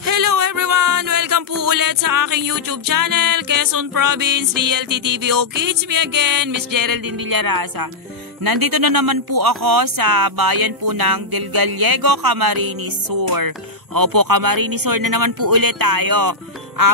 Hello everyone! Welcome po ulit sa aking YouTube channel, Quezon Province Realty TV. Okay, it's me again, Miss Geraldine Villarasa. Nandito na naman po ako sa bayan po ng Del Gallego, Camarines Sur. Opo, Camarines Sur na naman po ulit tayo.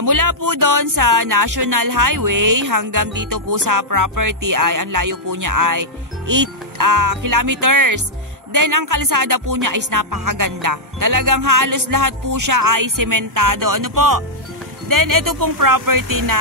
Mula po doon sa National Highway hanggang dito po sa property ay ang layo po niya ay 8 kilometers. Then, ang kalsada po niya is napakaganda. Talagang halos lahat po siya ay sementado. Ano po? Then, ito pong property na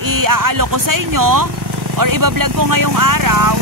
i-aalok ko sa inyo or ibablog ko ngayong araw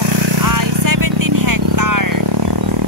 ay 17 hectare.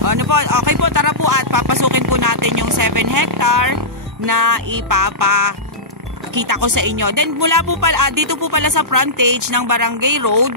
Ano po? Okay po, tara po at papasukin po natin yung 7 hectare na ipapakita ko sa inyo. Then, mula po pala, dito po pala sa frontage ng Barangay Road,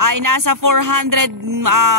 ay nasa 400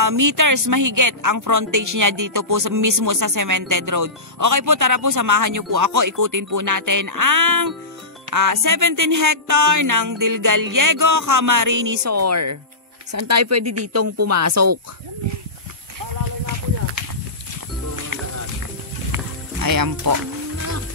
meters mahigit ang frontage niya dito po mismo sa cemented road. Okay po, tara po, samahan niyo po ako. Ikutin po natin ang 17 hectare ng Del Gallego, Camarines Sur. Saan tayo pwede ditong pumasok? Ayan po.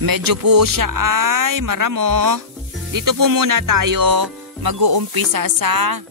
Medyo po siya ay maramo. Dito po muna tayo mag-uumpisa sa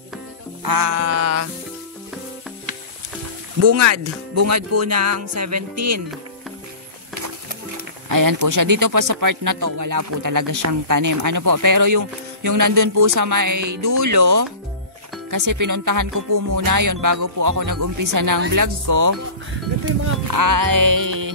bungad po ng 17. Ayan po siya. Dito po sa part na to, wala po talaga siyang tanim. Ano po, pero yung nandun po sa may dulo, kasi pinuntahan ko po muna yon bago po ako nag-umpisa ng vlog ko, ay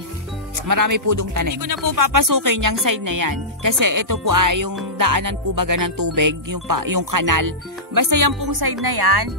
marami po dong tanim. Hindi ko na po papasukin yung side na yan. Kasi ito po ay yung daanan po baga ng tubig, yung kanal. Basta yan pong side na yan,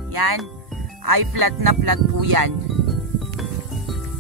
ay flat na flat po yan.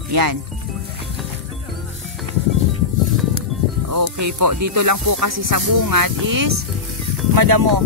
Yan. Okay po, dito lang po kasi sa bungad is madamo.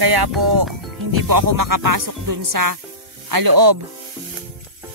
Kaya po, hindi po ako makapasok dun sa loob.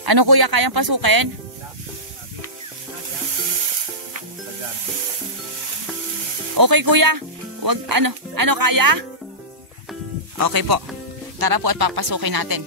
Ano kuya, kayang pasukin? Okay kuya, wag ano kaya? Okay po. Tara po at papasukin natin.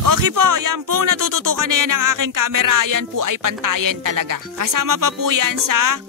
Okay po, yan po natututukan na yan ng aking camera. Yan po ay pantayan talaga. Kasama pa po yan sa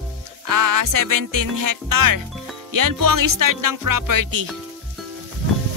17 hectare. Yan po ang start ng property.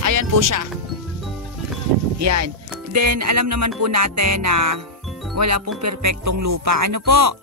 Ayan po siya. Yan. Then alam naman po natin na wala pong perpektong lupa. Ano po?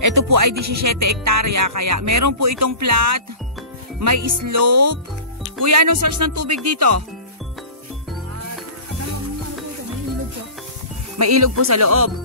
Ito po ay 17 hektarya, kaya meron po itong flat, may slope. Kuya, anong source ng tubig dito? May ilog po sa loob.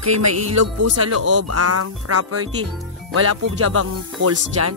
Okay, may ilog po sa loob ang property. Wala po dyan bang poles dyan?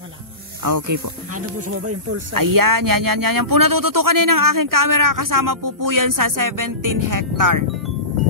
Wala. Okay po. Ano po sa baba yung poles? Ayan, yan po natututukan din ng aking camera. Kasama po yan sa 17 hectare.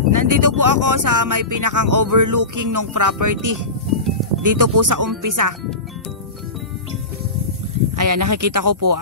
Nandito po ako sa may pinakang overlooking ng property. Dito po sa umpisa. Ayan, nakikita ko po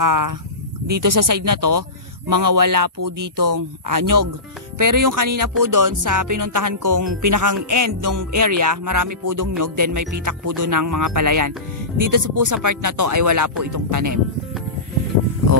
dito sa side na to, mga wala po ditong nyog. Pero yung kanina po doon sa pinuntahan kong pinakang end ng area, marami po dong nyog. Then may pitak po doon ng mga palayan. Dito po sa part na to ay wala po itong tanim.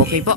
Okay po.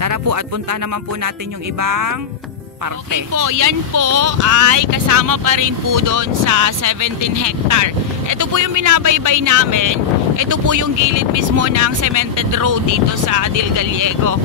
Tara po at punta naman po natin yung ibang parte. Okay po, yan po ay kasama pa rin po doon sa 17 hectare. Ito po yung binabaybay namin. Ito po yung gilid mismo ng cemented road dito sa Del Gallego.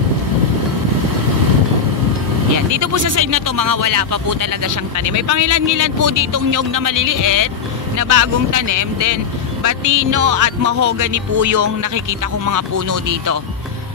Yan, dito po sa side na to, mga wala pa po talaga siyang tanim. May pangilan-ngilan po ditong nyog na maliliit na bagong tanim. Then, batino at mahogany po yung nakikita kong mga puno dito.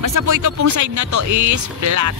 Basta po ito pong side na to is flat.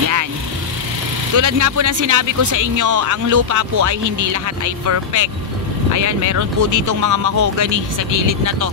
Yan. Tulad nga po ng sinabi ko sa inyo, ang lupa po ay hindi lahat ay perfect. Ayan, meron po ditong mga mahogany sa gilid na to.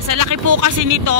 Sa laki po kasi nito,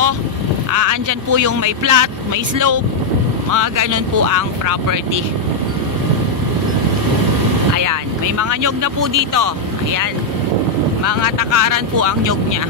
andyan po yung may flat, may slope, mga ganun po ang property. Ayan, may mga nyog na po dito. Ayan, mga takaran po ang nyog niya.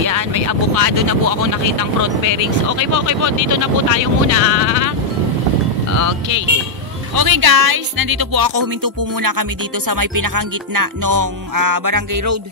Yan, may avocado na po ako nakitang fruit bearings. Okay po, dito na po tayo muna. Okay. Okay guys, nandito po ako. Huminto po muna kami dito sa may pinakang gitna ng Barangay Road.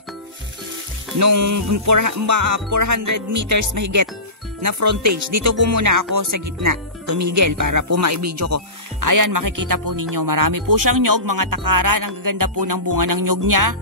nung 400 meters mahigit na frontage. Dito po muna ako sa gitna, tumigil para po maibidyo ko. Ayan, makikita po ninyo, marami po siyang nyog, mga takaran. Ang gaganda po ng bunga ng nyog niya.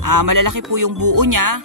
Malalaki po yung buo niya.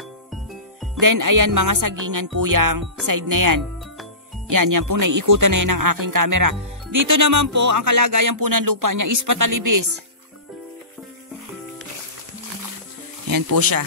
Then, ayan, mga sagingan po yung side na yan. Yan po, naiikutan na yan ng aking camera. Dito naman po, ang kalagayan po ng lupa niya is patalibis. Yan po siya.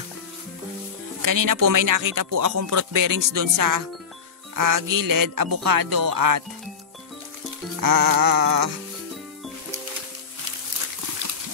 Kanina po, may nakita po akong fruit bearings doon sa gilid, avocado at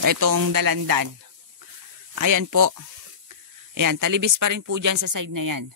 itong dalandan. Ayan po. Ayan, talibis pa rin po dyan sa side na yan.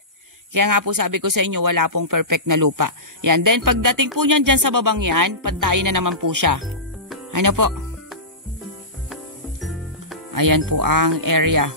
Kaya nga po sabi ko sa inyo, wala pong perfect na lupa. Yan, then pagdating po niyan dyan sa babang yan, pantayin na naman po siya. Ano po? Ayan po ang area.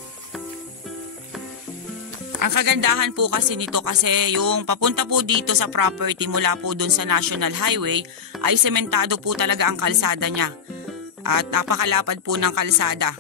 Ang kagandahan po kasi nito kasi yung papunta po dito sa property mula po dun sa National Highway ay sementado po talaga ang kalsada niya. At napakalapad po ng kalsada.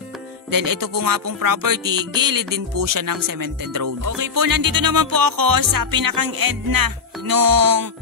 Then ito po nga pong property, gilid din po siya ng cemented road. Okay po, nandito naman po ako sa pinakang end na nung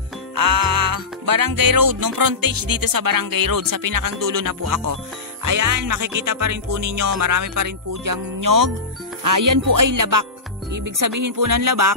barangay road, nung frontage dito sa barangay road. Sa pinakang dulo na po ako. Ayan, makikita pa rin po ninyo, marami pa rin po diyang nyog. Yan po ay labak. Ibig sabihin po ng labak,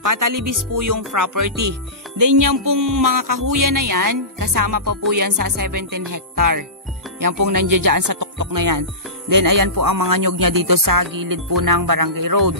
patalibis po yung property. Then yan pong mga kahuyan na yan, kasama pa po yan sa 17 hectare. Yan pong nandiyan sa tuktok na yan. Then ayan po ang mga nyog niya dito sa gilid po ng barangay road.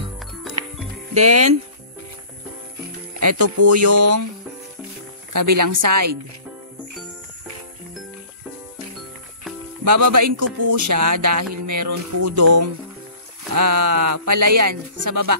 Then, ito po yung kabilang side. Bababain ko po siya dahil meron po dong palayan sa baba.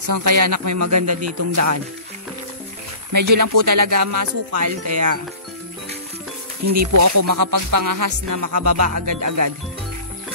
Saan kaya anak may maganda ditong daan? Medyo lang po talaga masukal kaya hindi po ako makapagpangahas na makababa agad-agad.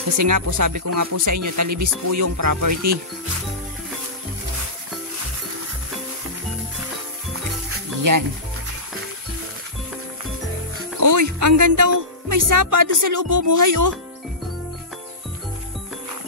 Kasi nga po sabi ko nga po sa inyo, talibis po yung property. Yan. Uy, ang ganda oh. May sapa doon sa loob buhay oh.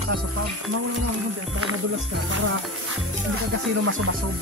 Kaso pag maulang lang mo dito, baka madulas ka para hindi ka kasino masumasob.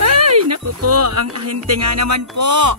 Ay, naku po. Ang ahente nga naman po.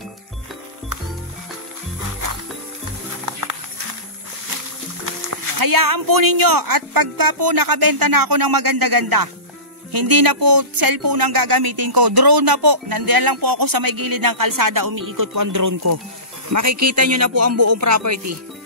Hayaan po ninyo at pagka po nakabenta na ako ng maganda-ganda, hindi na po cellphone ang gagamitin ko. Drone na po. Nandiyan lang po ako sa may gilid ng kalsada. Umiikot po ang drone ko. Makikita nyo na po ang buong property.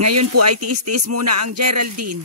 Ngayon po ay tiis-tiis muna ang Geraldine.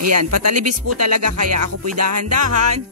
Ayan, patalibis po talaga kaya ako po'y dahan-dahan.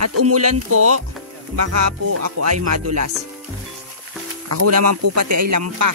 At umulan po, baka po ako ay madulas. Ako naman po pati ay lampa.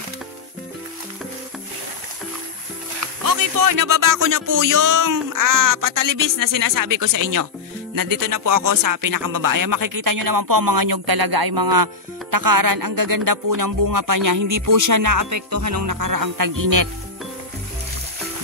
Okay po, nababa ko na po yung patalibis na sinasabi ko sa inyo. Nandito na po ako sa pinakababa. Ayan, makikita nyo naman po ang mga nyog talaga ay mga takaran. Ang gaganda po ng bunga pa niya. Hindi po siya naapektuhan ng nakaraang tag-init.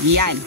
Yan.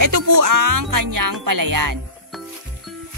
Ito po ang kanyang palayan.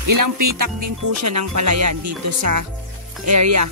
Ilang pitak din po siya ng palayan dito sa area.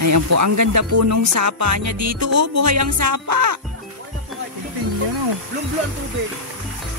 Ayan po, ang ganda po nung sapa niya dito. Oh, buhay ang sapa.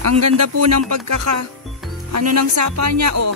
Ang ganda po ng ng sapa niya. Oh.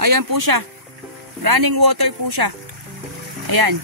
Ayan po siya. Running water po siya. Ayan.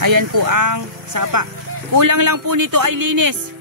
Ayan po ang sapa. Kulang lang po nito ay linis.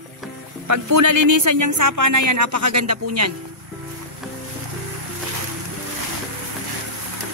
Pag po nalinisan niyang sapa na yan, napakaganda po niyan.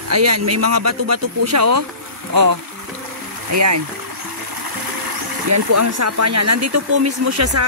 Ayan, may mga bato-bato po siya, oh. Oh, ayan. Yan po ang sapa niya. Nandito po mismo siya sa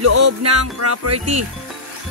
loob ng property.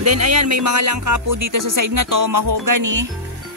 Then, ayan, may mga langka po dito sa side na to, mahogany.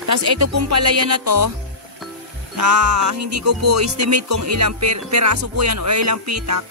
Tapos, ito pong palayan na to, hindi ko po estimate kung ilang piraso po yan o ilang pitak.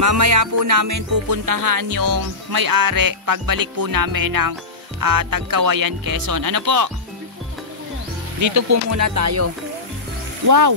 Mamaya po namin pupuntahan yung may-ari pagbalik po namin ng Tagkawayan, Quezon. Ano po? Dito po muna tayo. Wow!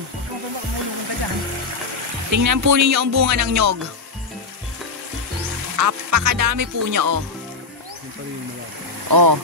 Tingnan po ninyo ang bunga ng nyog. Apakadami po niya, oh. Oh.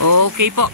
Okay po.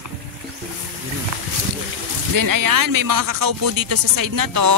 Then ayan, may mga kakao po dito sa side na to.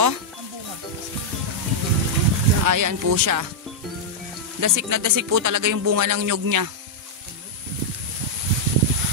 Ayan po siya. Dasik na dasik po talaga yung bunga ng nyug niya.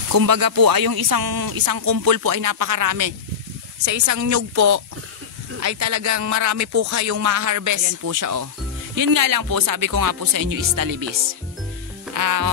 Kumbaga po, ay yung isang kumpul po ay napakarami. Sa isang nyug po, ay talagang marami po kayong ma-harvest. Ayan po siya, oh. Yun nga lang po, sabi ko nga po sa inyo is talibis.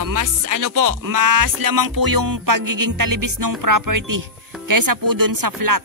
Mas lamang po yung pagiging talibis ng property kaysa po dun sa flat.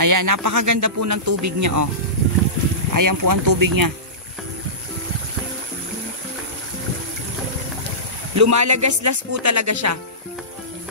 Ayan, napakaganda po ng tubig niya, oh. Ayan po ang tubig niya. Lumalagaslas po talaga siya.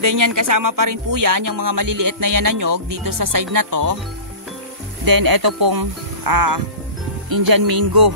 Then yan, kasama pa rin po yan, yung mga maliliit na yan na nyog dito sa side na to. Then ito pong Indian mango.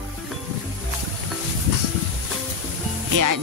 Ayan.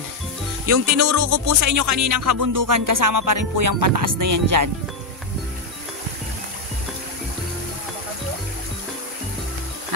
Yung tinuro ko po sa inyo kaninang kabundukan, kasama pa rin po yung pataas na yan dyan.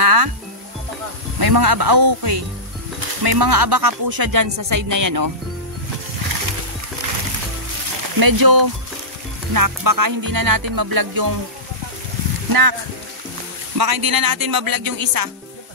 Ha? May mga aba. Oh, okay. May mga abaka po siya dyan sa side na yan, oh. Medyo, baka hindi na natin ma-vlog yung, baka hindi na natin ma-vlog yung isa.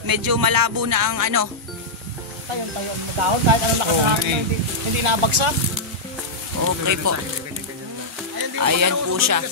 Medyo malabo na ang ano. Tayo dahon, kahit anong nakasarap, hindi nabagsak. Okay po. Ayan po siya.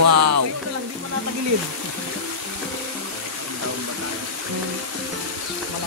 Wow. Hindi pa natagilid.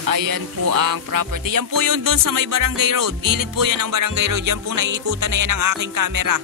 Ayan po ang property. Yan po yun doon sa may Barangay Road. Gilid po yan ang Barangay Road. Yan po naiikutan na yan ang aking camera.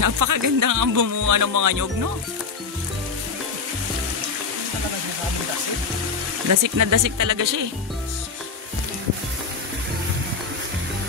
Napakaganda ang bumunga ng mga nyog, no? Dasik na dasik talaga siya, eh.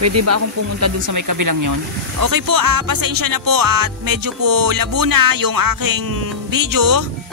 Pwede ba akong pumunta dun sa may kabilang yon? Okay po, pasensya na po at medyo po labo na yung aking video.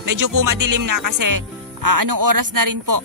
Medyo po madilim na kasi anong oras na rin po.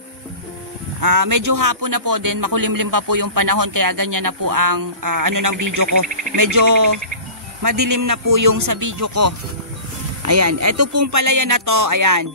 Medyo hapon na po din, makulimlim pa po yung panahon kaya ganyan na po ang ng video ko. Medyo madilim na po yung sa video ko. Ayan, ito pong palayan na to, ayan.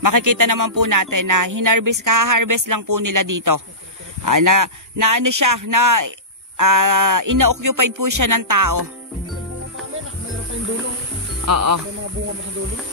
Makikita naman po natin na kaharvest lang po nila dito. Ano siya, ina-occupied po siya ng tao. Oo.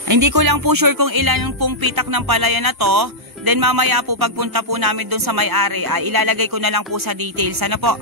Hindi ko lang po sure kung ilan pong pitak ng palayan na to. Then mamaya po pagpunta po namin doon sa may-ari, ilalagay ko na lang po sa details. Ano po?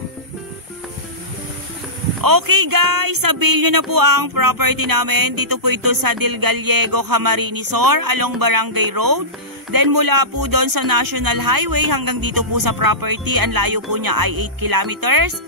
Okay guys, sabihin nyo na po ang property namin. Dito po ito sa Del Gallego, Camarines Sur, along Barangay Road. Then mula po doon sa National Highway hanggang dito po sa property, ang layo po niya ay 8 kilometers.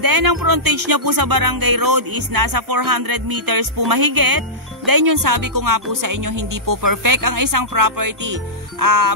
Then ang frontage niya po sa Barangay Road is nasa 400 meters po mahigit. Then yung sabi ko nga po sa inyo, hindi po perfect ang isang property.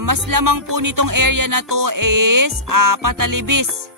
Mas lamang po nitong area na to is patalibis.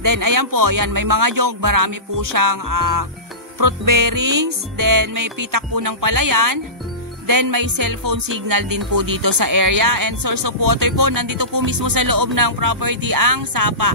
Then ayan po, ayan, may mga nyog, marami po siyang fruit bearings. Then may pitak po ng palayan. Then may cellphone signal din po dito sa area. And source of water po, nandito po mismo sa loob ng property ang sapa.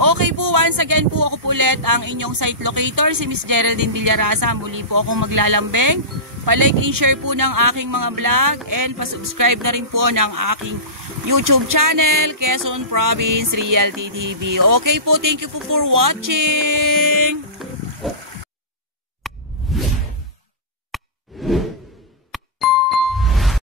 Okay po, once again po ako po ulit ang inyong site locator, si Miss Geraldine Villarasa. Muli po akong maglalambing. Pa-like and share po ng aking mga vlog and pa-subscribe na rin po ng aking YouTube channel, Quezon Province Realty TV. Okay po, thank you po for watching.